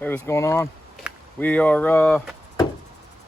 Hey, what's going on? We are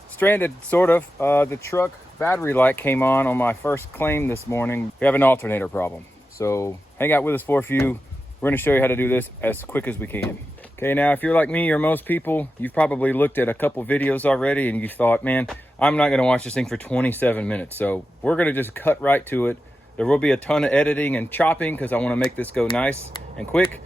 stranded, sort of. The truck battery light came on my first claim this morning. We have an alternator problem. So hang out with us for a few. We're gonna show you how to do this as quick as we can. Okay, now if you're like me or most people, you've probably looked at a couple videos already and you thought, man, I'm not gonna watch this thing for 27 minutes. So we're gonna just cut right to it. There will be a ton of editing and chopping because I wanna make this go nice and quick.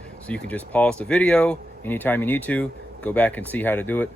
So you can just pause the video anytime you need to, go back and see how to do it.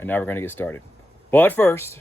And now we're gonna get started. But first,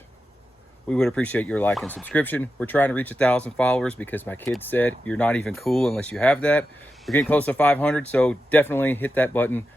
we would appreciate your like and subscription. We're trying to reach 1,000 followers because my kids said you're not even cool unless you have that. We're getting close to 500, so definitely hit that button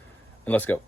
and let's go.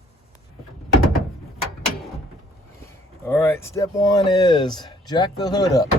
All right, step one is jack the hood up.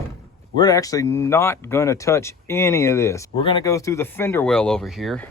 We're actually not gonna touch any of this. We're gonna go through the fender well over here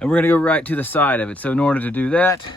and we're gonna go right to the side of it. So in order to do that,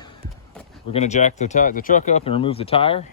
we're gonna jack the truck up and remove the tire.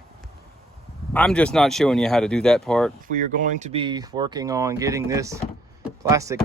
I'm just not showing you how to do that part. We are going to be working on getting this plastic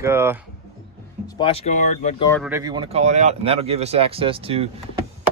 splash guard, mud guard, whatever you want to call it out, and that'll give us access to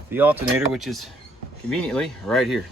the alternator, which is conveniently right here.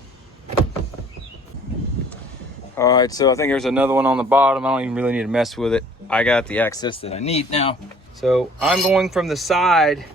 All right, so I think there's another one on the bottom. I don't even really need to mess with it. I got the access that I need now. So I'm going from the side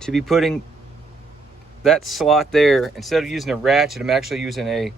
to be putting that slot there. Instead of using a ratchet, I'm actually using a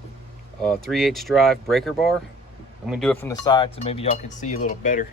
3/8 drive breaker bar. I'm gonna do it from the side so maybe y'all can see a little better.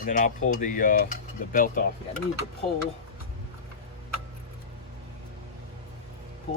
And then I'll pull the belt off. I need to pull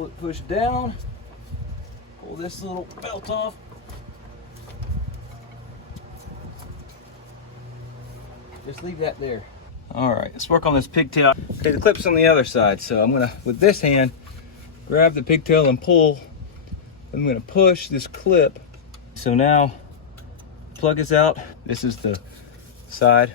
it, push down, pull this little belt off. Just leave that there. All right, let's work on this pigtail. Okay, the clip's on the other side, so I'm gonna, with this hand, grab the pigtail and pull. I'm gonna push this clip. So now, plug is out. This is the side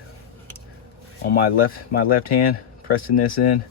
on my left hand, pressing this in.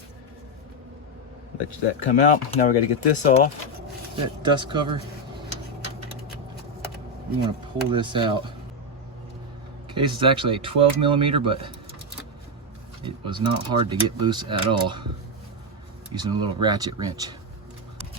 Let that come out. Now we gotta get this off, that dust cover. We wanna pull this out. Okay, this is actually a 12 millimeter, but it was not hard to get loose at all using a little ratchet wrench.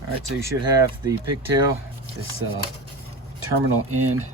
All right, so you should have the pigtail, this terminal end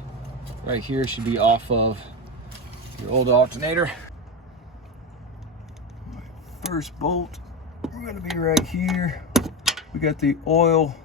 right here should be off of your old alternator. My first bolt, we're gonna be right here. We got the oil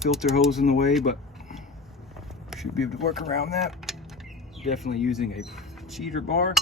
filter hose in the way, but should be able to work around that. Definitely using a cheater bar.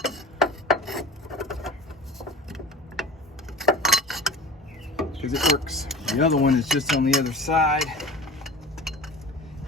Because it works. The other one is just on the other side.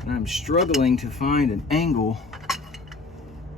And I'm struggling to find an angle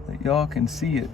that y'all can see it.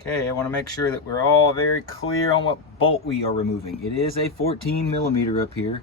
Okay, I want to make sure that we're all very clear on what bolt we are removing. It is a 14 millimeter up here.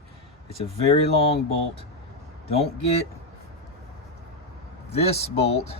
It's a very long bolt. Don't get this bolt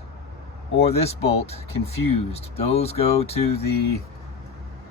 or this bolt confused. Those go to the,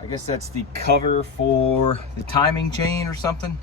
I guess that's the cover for the timing chain or something.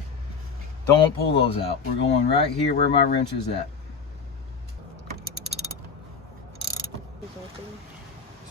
Don't pull those out. We're going right here where my wrench is at.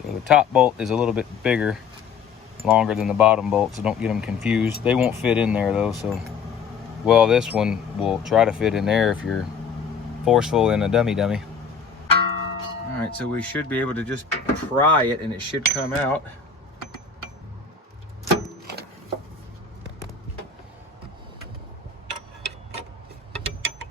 So the top bolt is a little bit bigger, longer than the bottom bolt, so don't get them confused. They won't fit in there though, so. Well, this one will try to fit in there if you're forceful in a dummy. All right, so we should be able to just pry it and it should come out.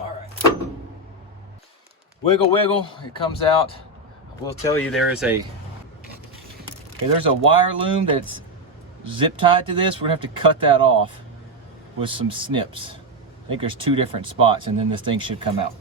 All right. Wiggle, wiggle, it comes out. I will tell you there's a wire loom that's zip tied to this. We're gonna have to cut that off with some snips. I think there's 2 different spots and then this thing should come out.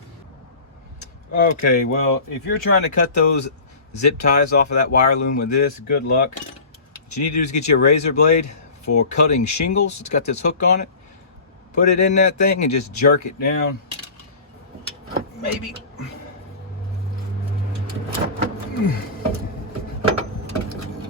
Okay, well, if you're trying to cut those zip ties off of that wire loom with this, good luck. What you need to do is get you a razor blade for cutting shingles. It's got this hook on it. Put it in that thing and just jerk it down. Maybe.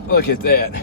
Look at that.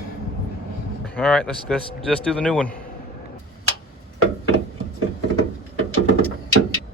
All right, let's just do the new one.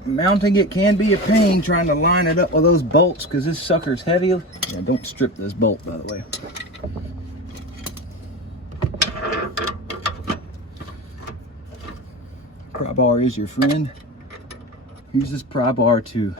Mounting it can be a pain trying to line it up with those bolts because this sucker's heavy. Yeah, don't strip this bolt, by the way. Pry bar is your friend. Use this pry bar to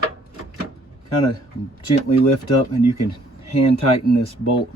kind of gently lift up, and you can hand tighten this bolt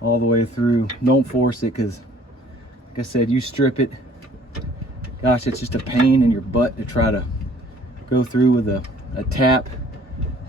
all the way through. Don't force it because, like I said, you strip it. Gosh, it's just a pain in your butt to try to go through with a tap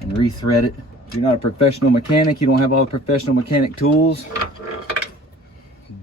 and rethread it. If you're not a professional mechanic, you don't have all the professional mechanic tools.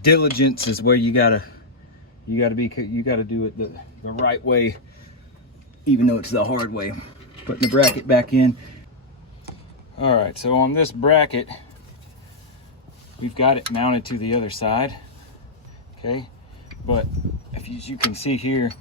Diligence is where you gotta do it the right way, even though it's the hard way. Putting the bracket back in. All right, so on this bracket, we've got it mounted to the other side, okay? But as you can see here,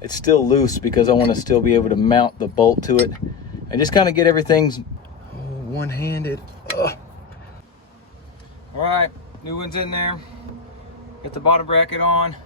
it's still loose because I want to still be able to mount the bolt to it and just kind of get everything one-handed. All right, new one's in there. Get the bottom bracket on.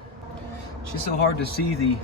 It's just so hard to see the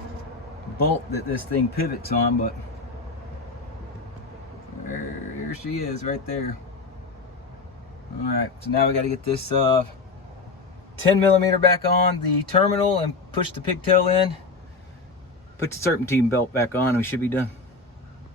bolt that this thing pivots on, but here she is right there. All right, so now we got to get this 10 millimeter back on the terminal and push the pigtail in. Put the serpentine belt back on and we should be done.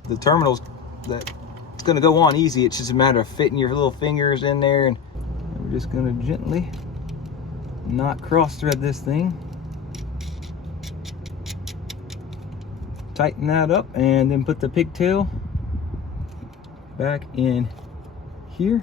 The terminal's it's gonna go on easy. It's just a matter of fitting your little fingers in there, and we're just gonna gently not cross thread this thing. Tighten that up and then put the pigtail back in here.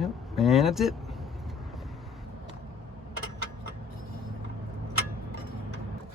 Yep, and that's it.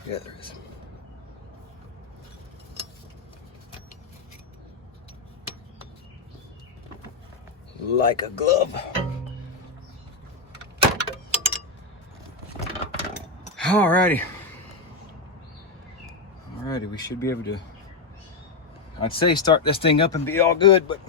Yeah, there is. Like a glove. Alrighty. Alrighty, we should be able to, I'd say, start this thing up and be all good, but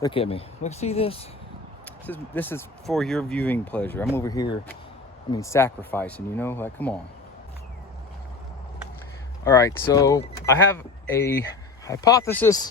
look at me. Look, see this? This is for your viewing pleasure. I'm over here, sacrificing, you know, like, come on. All right, so I have a hypothesis.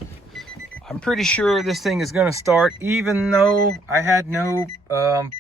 I'm pretty sure this thing is gonna start, even though I had no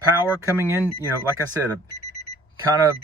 power coming in. You know, like I said, I kind of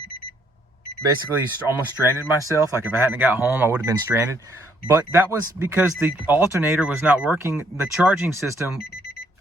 basically almost stranded myself. Like if I hadn't got home, I would have been stranded. But that was because the alternator was not working. The charging system,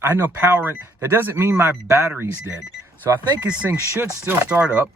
I had no power. That doesn't mean my battery's dead. So I think this thing should still start up.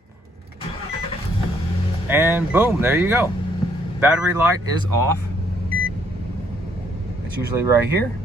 And boom, there you go. Battery light is off. It's usually right here.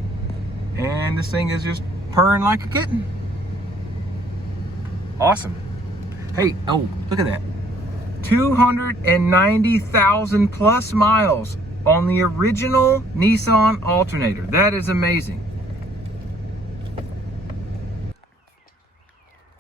And this thing is just purring like a kitten. Awesome. Hey, oh, look at that. 290,000 plus miles on the original Nissan Alternator. That is amazing.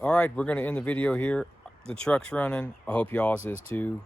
All right, we're gonna end the video here. The truck's running. I hope y'all's is too.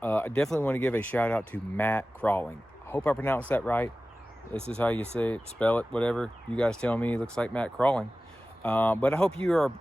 I definitely want to give a shout out to Matt Crawling. I hope I pronounced that right. This is how you say it, spell it, whatever. You guys tell me. It looks like Matt Crawling. But I hope you are,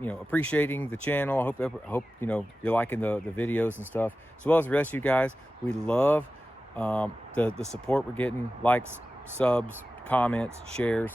appreciating the channel. I hope you're liking the videos and stuff, as well as the rest of you guys. We love the support we're getting, likes, subs, comments, shares.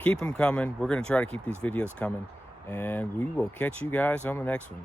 Keep them coming. We're going to try to keep these videos coming, and we will catch you guys on the next one.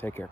Take care.